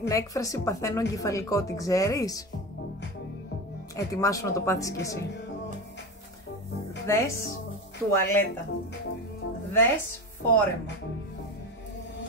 την έκφραση παθαίνω εγκεφαλικό, την ξέρεις? Ετοιμάσου να το πάθεις κι εσύ. Δες τουαλέτα. Δες φόρεμα.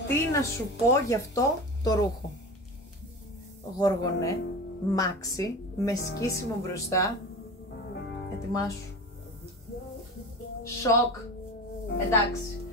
Τι να σου πω γι' αυτό το ρούχο? Γοργονέ, μάξι, με σκίσιμο μπροστά. Ετοιμάσου. Σοκ. Εντάξει.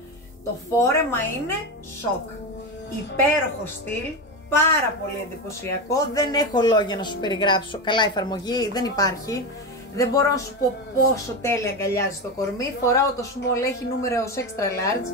Το φόρεμα είναι σοκ. Υπέροχο στυλ, πάρα πολύ εντυπωσιακό. Δεν έχω λόγια να σου περιγράψω. Καλά, εφαρμογή δεν υπάρχει. Δεν μπορώ να σου πω πόσο τέλεια αγκαλιάζει το κορμί. Φοράω το small, έχει νούμερο ως extra large.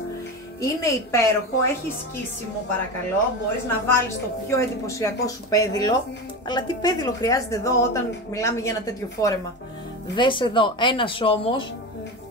Είναι υπέροχο, έχει σκίσιμο παρακαλώ. Μπορείς να βάλεις το πιο εντυπωσιακό σου πέδιλο. Αλλά τι πέδιλο χρειάζεται εδώ όταν μιλάμε για ένα τέτοιο φόρεμα? Δες εδώ, ένας ώμος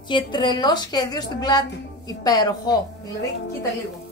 και τρελό σχέδιο στην πλάτη. Υπέροχο. Δηλαδή, κοίτα λίγο.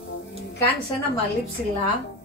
Κάνεις ένα μαλλί ψηλά.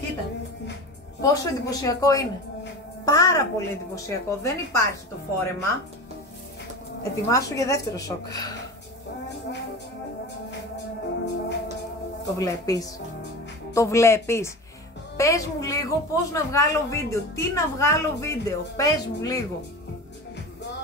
Κοίτα. Πόσο εντυπωσιακό είναι. Πάρα πολύ εντυπωσιακό. Δεν υπάρχει το φόρεμα. Ετοιμάσου για δεύτερο σοκ. Το βλέπεις? Το βλέπεις? Πες μου λίγο πώς να βγάλω βίντεο. Τι να βγάλω βίντεο? Πες μου λίγο.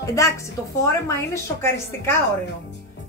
Εντάξει, το φόρεμα είναι σοκαριστικά ωραίο.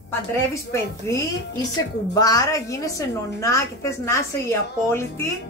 Παντρεύεις παιδί, είσαι κουμπάρα, γίνεσαι νονά και θες να είσαι η απόλυτη.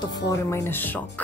Το φόρεμα είναι σοκ.